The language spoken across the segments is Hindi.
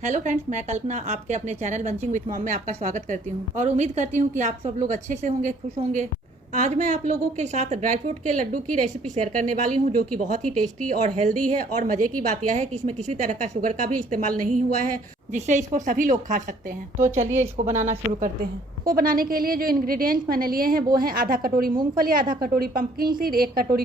हेलो फ्रेंड्स, मैं कल्पना आपके अपने चैनल बंचिंग विथ मॉम में आपका स्वागत करती हूं और उम्मीद करती हूं कि आप सब लोग अच्छे से होंगे, खुश होंगे। आज मैं आप लोगों के साथ ड्राई फ्रूट के लड्डू की रेसिपी शेयर करने वाली हूं, जो कि बहुत ही टेस्टी और हेल्दी है। और मज़े की बात यह है कि इसमें किसी तरह का शुगर का भी इस्तेमाल नहीं हुआ है, जिससे इसको सभी लोग खा सकते हैं। तो चलिए इसको बनाना शुरू करते हैं। इसको बनाने के लिए जो इंग्रेडिएंट्स मैंने लिए हैं वो हैं आधा कटोरी मूंगफली, आधा कटोरी पंपकिन सीड, 1 कटोरी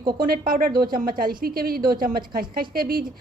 कोकोनट पाउडर, 2 चम्मच अलसी के बीज, 2 चम्मच खसखस के बीज,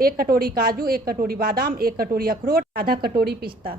1 कटोरी काजू, 1 कटोरी बादाम, 1 कटोरी अखरोट, आधा कटोरी पिस्ता।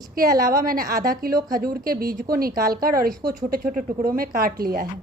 इसके अलावा मैंने आधा किलो खजूर के बीज को निकालकर और इसको छोटे छोटे टुकड़ों में काट लिया है।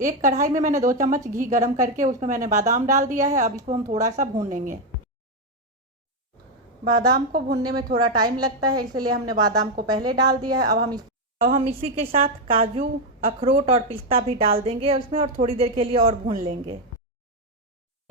एक कढ़ाई में मैंने 2 चम्मच घी गरम करके उसमें मैंने बादाम डाल दिया है। अब इसको हम थोड़ा सा भून लेंगे। बादाम को भूनने में थोड़ा टाइम लगता है, इसलिए हमने बादाम को पहले डाल दिया है। अब हम इसी के साथ काजू, अखरोट और पिस्ता भी डाल देंगे उसमें और थोड़ी देर के लिए और भून लेंगे।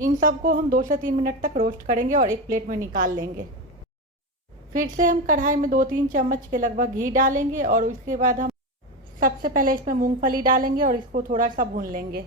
इन सब को हम 2 से 3 मिनट तक रोस्ट करेंगे और एक प्लेट में निकाल लेंगे। फिर से हम कढ़ाई में 2-3 चम्मच के लगभग घी डालेंगे और उसके बाद हम सबसे पहले इसमें मूंगफली डालेंगे और इसको थोड़ा सा भून लेंगे।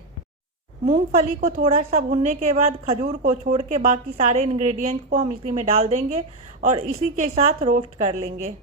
मूंगफली को थोड़ा सा भूनने के बाद खजूर को छोड़ के बाकी सारे इंग्रेडिएंट्स को हम इसी में डाल देंगे और इसी के साथ रोस्ट कर लेंगे।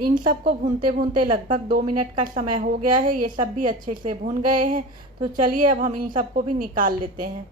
इन सब को भूनते भूनते लगभग 2 मिनट का समय हो गया है। ये सब भी अच्छे से भून गए हैं। तो चलिए अब हम इन सब को भी निकाल लेते हैं।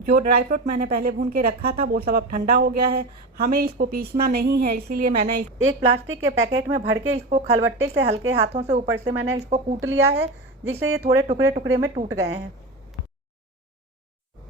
जो ड्राई फ्रूट मैंने पहले भून के रखा था वो सब अब ठंडा हो गया है। हमें इसको पीसना नहीं है, इसीलिए मैंने एक प्लास्टिक के पैकेट में भर के इसको खलबट्टे से हल्के हाथों से ऊपर से मैंने इसको कूट लिया है, जिससे ये थोड़े टुकड़े टुकड़े में टूट गए हैं।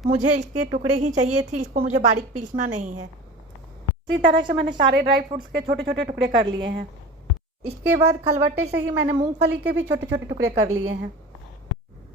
मुझे इसके टुकड़े ही चाहिए थी, इसको मुझे बारीक पीसना नहीं है। इसी तरह से मैंने सारे ड्राई फ्रूट्स के छोटे छोटे टुकड़े कर लिए हैं। इसके बाद खलबट्टे से ही मैंने मूंगफली के भी छोटे छोटे टुकड़े कर लिए हैं।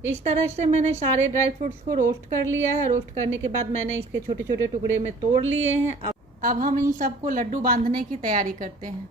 इस तरह से मैंने सारे ड्राई फ्रूट्स को रोस्ट कर लिया है। रोस्ट करने के बाद मैंने इसके छोटे छोटे टुकड़े में तोड़ लिए हैं। अब हम इन सबको लड्डू बांधने की तैयारी करते हैं।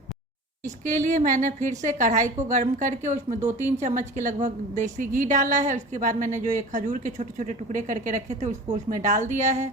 इसके लिए मैंने फिर से कढ़ाई को गर्म करके उसमें 2-3 चम्मच के लगभग देसी घी डाला है। उसके बाद मैंने जो ये खजूर के छोटे छोटे टुकड़े करके रखे थे उसको उसमें डाल दिया है।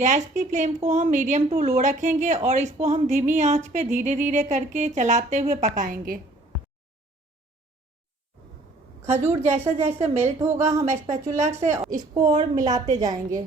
गैस की फ्लेम को हम मीडियम टू लो रखेंगे और इसको हम धीमी आंच पे धीरे धीरे करके चलाते हुए पकाएंगे। खजूर जैसे जैसे मेल्ट होगा हम स्पैचुला से इसको और मिलाते जाएंगे।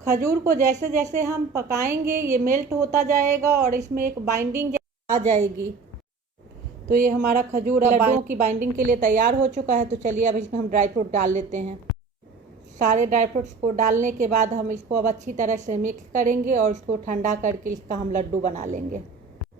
खजूर को जैसे जैसे हम पकाएंगे ये मेल्ट होता जाएगा और इसमें एक बाइंडिंग आ जाएगी। तो ये हमारा खजूर लड्डुओं की बाइंडिंग के लिए तैयार हो चुका है। तो चलिए अब इसमें हम ड्राई फ्रूट डाल लेते हैं। सारे ड्राई फ्रूट्स को डालने के बाद हम इसको अब अच्छी तरह से मिक्स करेंगे और इसको ठंडा करके इसका हम लड्डू बना लेंगे।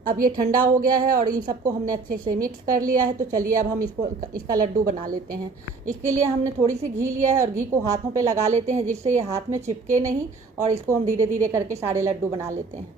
अब ये ठंडा हो गया है और इन सबको हमने अच्छे से मिक्स कर लिया है। तो चलिए अब हम इसका लड्डू बना लेते हैं। इसके लिए हमने थोड़ी सी घी लिया है और घी को हाथों पे लगा लेते हैं, जिससे ये हाथ में चिपके नहीं और इसको हम धीरे धीरे करके सारे लड्डू बना लेते हैं।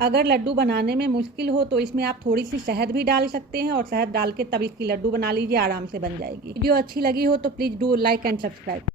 अगर लड्डू बनाने में मुश्किल हो तो इसमें आप थोड़ी सी शहद भी डाल सकते हैं और शहद डाल के तब इसकी लड्डू बना लीजिए, आराम से बन जाएगी। वीडियो अच्छी लगी हो तो please do like and subscribe.